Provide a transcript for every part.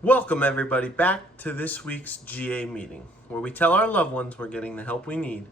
Welcome everybody back to this week's GA meeting, where we tell our loved ones we're getting the help we need,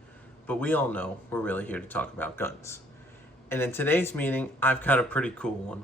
but we all know we're really here to talk about guns. And in today's meeting, I've got a pretty cool one.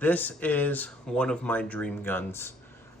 This is one of my dream guns.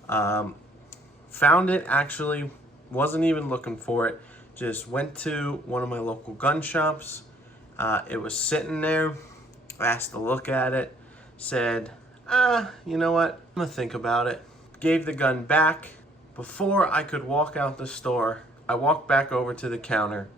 Found it actually, wasn't even looking for it, just went to one of my local gun shops. It was sitting there, asked to look at it, said, you know what, I'm gonna think about it. Gave the gun back. Before I could walk out the store, I walked back over to the counter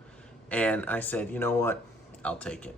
and I said, you know what, I'll take it.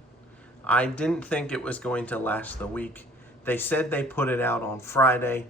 I didn't think it was going to last the week. They said they put it out on Friday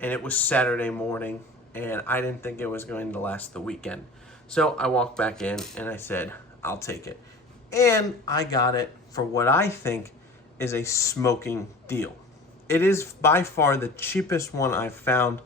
and it was Saturday morning and I didn't think it was going to last the weekend. So I walked back in and I said, I'll take it. And I got it for what I think is a smoking deal. It is by far the cheapest one I've found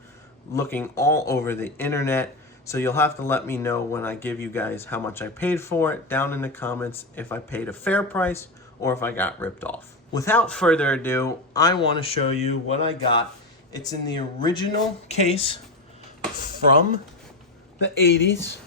looking all over the internet. So you'll have to let me know when I give you guys how much I paid for it down in the comments, if I paid a fair price or if I got ripped off. Without further ado, I want to show you what I got. It's in the original case from the 80s.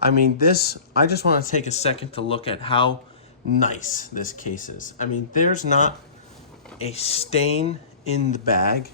I mean, this, I just want to take a second to look at how nice this case is. I mean, there's not a stain in the bag.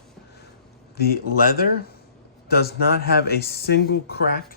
The leather does not have a single crack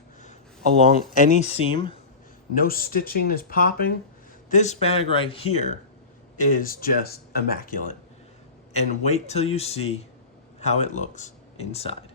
along any seam. No stitching is popping. This bag right here is just immaculate. And wait till you see how it looks inside.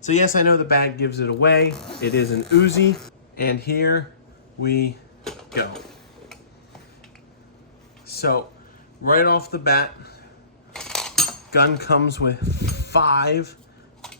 So yes, I know the bag gives it away. It is an Uzi. And here we go. So right off the bat, gun comes with 5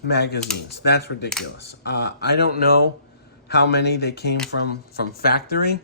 magazines. That's ridiculous. I don't know how many they came from factory,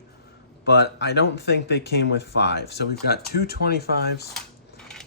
but I don't think they came with 5. So we've got 2 25s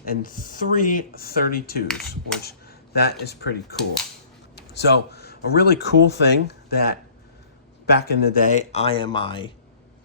and 3 32s, which that is pretty cool. So a really cool thing that back in the day IMI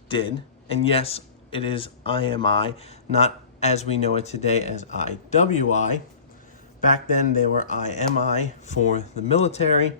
did, and yes, it is IMI, not as we know it today as IWI. Back then they were IMI for the military,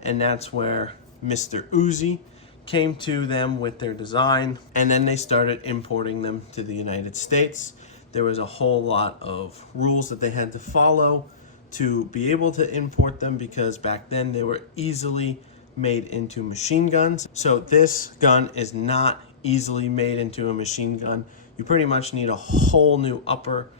and that's where Mr. Uzi came to them with their design, and then they started importing them to the United States. There was a whole lot of rules that they had to follow to be able to import them, because back then they were easily made into machine guns. So this gun is not easily made into a machine gun. You pretty much need a whole new upper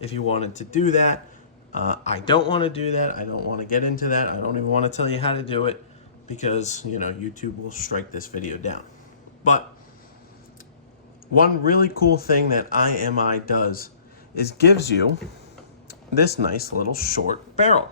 if you wanted to do that. I don't want to do that. I don't want to get into that. I don't even want to tell you how to do it, because, you know, YouTube will strike this video down. But one really cool thing that IMI does is gives you this nice little short barrel.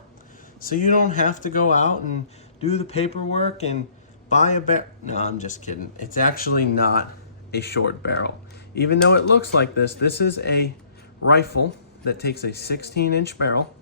So you don't have to go out and do the paperwork and buy a barrel. No, I'm just kidding. It's actually not a short barrel. Even though it looks like this, this is a rifle that takes a 16-inch barrel,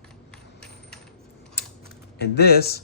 and this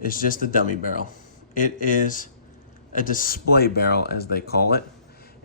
is just a dummy barrel. It is a display barrel, as they call it,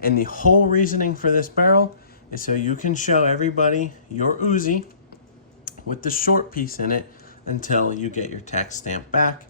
and the whole reasoning for this barrel is so you can show everybody your Uzi with the short piece in it until you get your tax stamp back,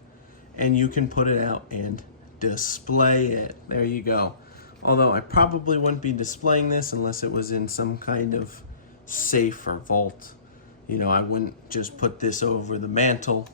and you can put it out and display it. There you go. Although I probably wouldn't be displaying this unless it was in some kind of safe or vault. You know, I wouldn't just put this over the mantle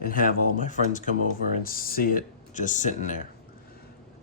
and have all my friends come over and see it just sitting there.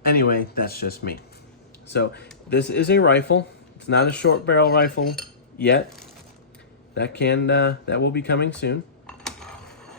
Anyway, that's just me. So this is a rifle. It's not a short barrel rifle yet. That will be coming soon.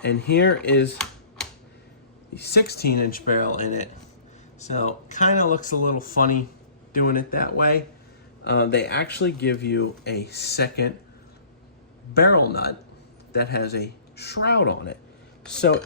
And here is the 16-inch barrel in it. So kind of looks a little funny doing it that way. They actually give you a second barrel nut that has a shroud on it. So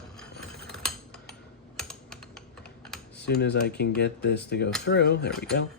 as soon as I can get this to go through, there we go.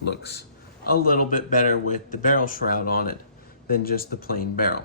Looks a little bit better with the barrel shroud on it than just the plain barrel.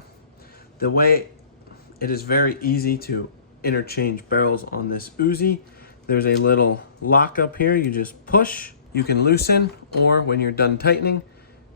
The way it is very easy to interchange barrels on this Uzi. There's a little lock up here. You just push, you can loosen, or when you're done tightening,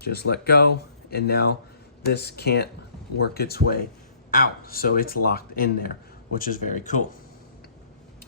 just let go, and now this can't work its way out. So it's locked in there, which is very cool.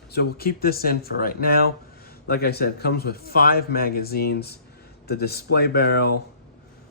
So we'll keep this in for right now. Like I said, it comes with 5 magazines, the display barrel,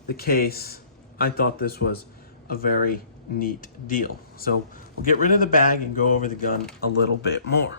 the case. I thought this was a very neat deal. So we'll get rid of the bag and go over the gun a little bit more.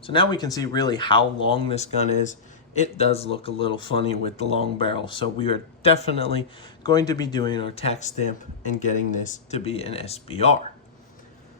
So now we can see really how long this gun is. It does look a little funny with the long barrel. So we are definitely going to be doing our tax stamp and getting this to be an SBR.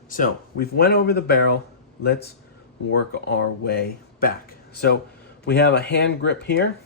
So we've went over the barrel. Let's work our way back. So we have a hand grip here,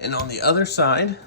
and on the other side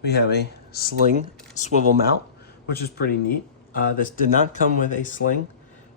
we have a sling swivel mount, which is pretty neat. This did not come with a sling.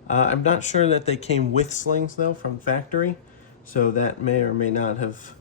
I'm not sure that they came with slings though from factory, so that may or may not have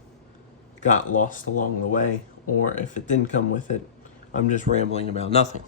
got lost along the way, or if it didn't come with it, I'm just rambling about nothing.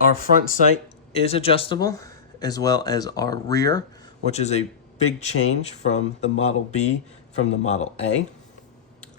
Our front sight is adjustable, as well as our rear, which is a big change from the Model B from the Model A.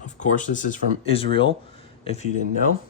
Of course, this is from Israel, if you didn't know.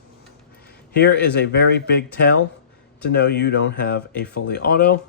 Here is a very big tell to know you don't have a fully auto.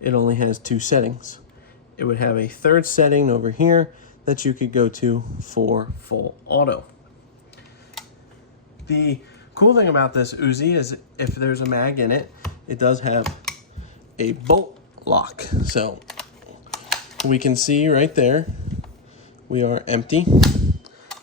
It only has 2 settings. It would have a 3rd setting over here that you could go to for full auto. The cool thing about this Uzi is if there's a mag in it, it does have a bolt lock. So we can see right there, we are empty,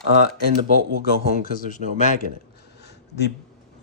and the bolt will go home because there's no mag in it.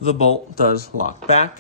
The bolt does lock back.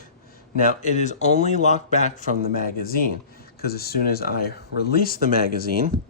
Now it is only locked back from the magazine, because as soon as I release the magazine,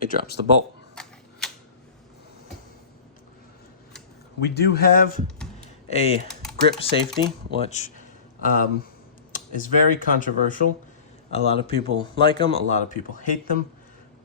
it drops the bolt. We do have a grip safety, which is very controversial. A lot of people like them, a lot of people hate them.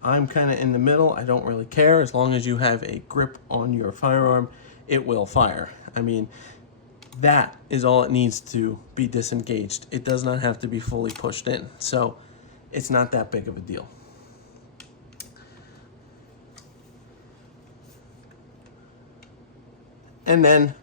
I'm kind of in the middle. I don't really care. As long as you have a grip on your firearm, it will fire. I mean, that is all it needs to be disengaged. It does not have to be fully pushed in. So it's not that big of a deal. And then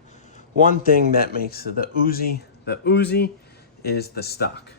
one thing that makes the Uzi is the stock.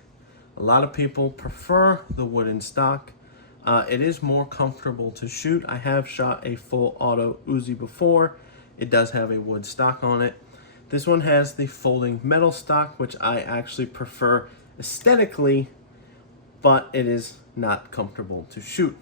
A lot of people prefer the wooden stock. It is more comfortable to shoot. I have shot a full auto Uzi before. It does have a wood stock on it. This one has the folding metal stock, which I actually prefer aesthetically, but it is not comfortable to shoot.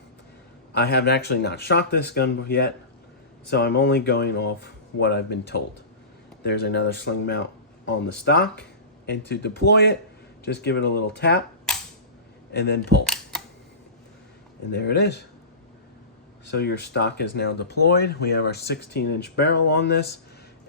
I have actually not shot this gun yet, so I'm only going off what I've been told. There's another sling mount on the stock, and to deploy it, just give it a little tap and then pull. And there it is. So your stock is now deployed. We have our 16-inch barrel on this,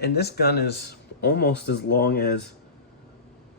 and this gun is almost as long as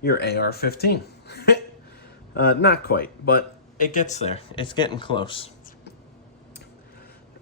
your AR-15. Not quite, but it gets there. It's getting close.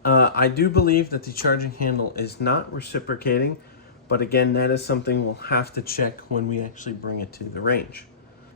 I do believe that the charging handle is not reciprocating, but again, that is something we'll have to check when we actually bring it to the range.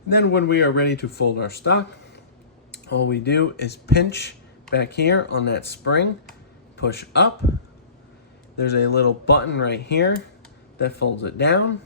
And then when we are ready to fold our stock, all we do is pinch back here on that spring, push up. There's a little button right here that folds it down.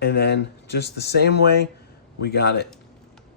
And then just the same way we got it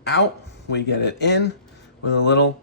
out, we get it in with a little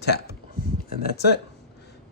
tap. And that's it.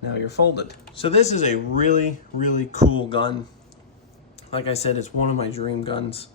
Now you're folded. So this is a really, really cool gun. Like I said, it's one of my dream guns.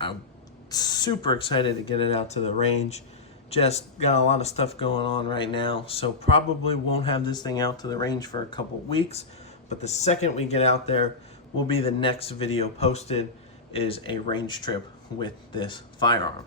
I'm super excited to get it out to the range. Just got a lot of stuff going on right now, so probably won't have this thing out to the range for a couple weeks. But the second we get out there will be the next video posted, is a range trip with this firearm.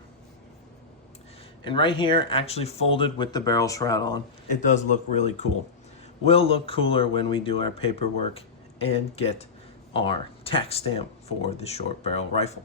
And right here, actually folded with the barrel shroud on, it does look really cool. Will look cooler when we do our paperwork and get our tax stamp for the short barrel rifle.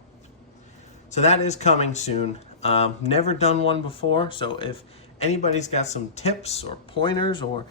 So that is coming soon. Never done one before, so if anybody's got some tips or pointers or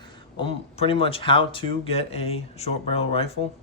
pretty much how to get a short barrel rifle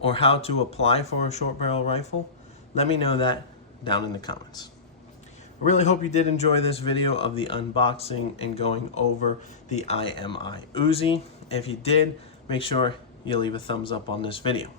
or how to apply for a short barrel rifle, let me know that down in the comments. I really hope you did enjoy this video of the unboxing and going over the IMI Uzi. If you did, make sure you leave a thumbs up on this video.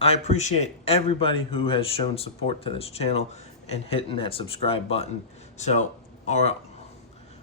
I appreciate everybody who has shown support to this channel and hitting that subscribe button. So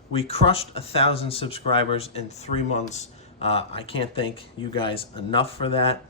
we crushed 1,000 subscribers in 3 months. I can't thank you guys enough for that.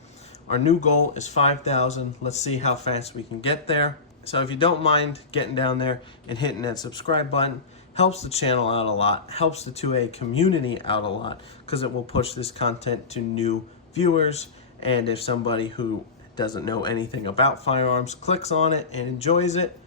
Our new goal is 5,000. Let's see how fast we can get there. So if you don't mind getting down there and hitting that subscribe button, helps the channel out a lot, helps the 2A community out a lot, because it will push this content to new viewers. And if somebody who doesn't know anything about firearms clicks on it and enjoys it,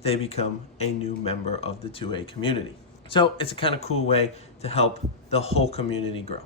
they become a new member of the 2A community. So it's a kind of cool way to help the whole community grow.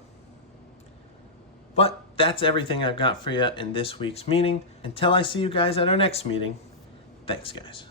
But that's everything I've got for you in this week's meeting. Until I see you guys at our next meeting, thanks guys.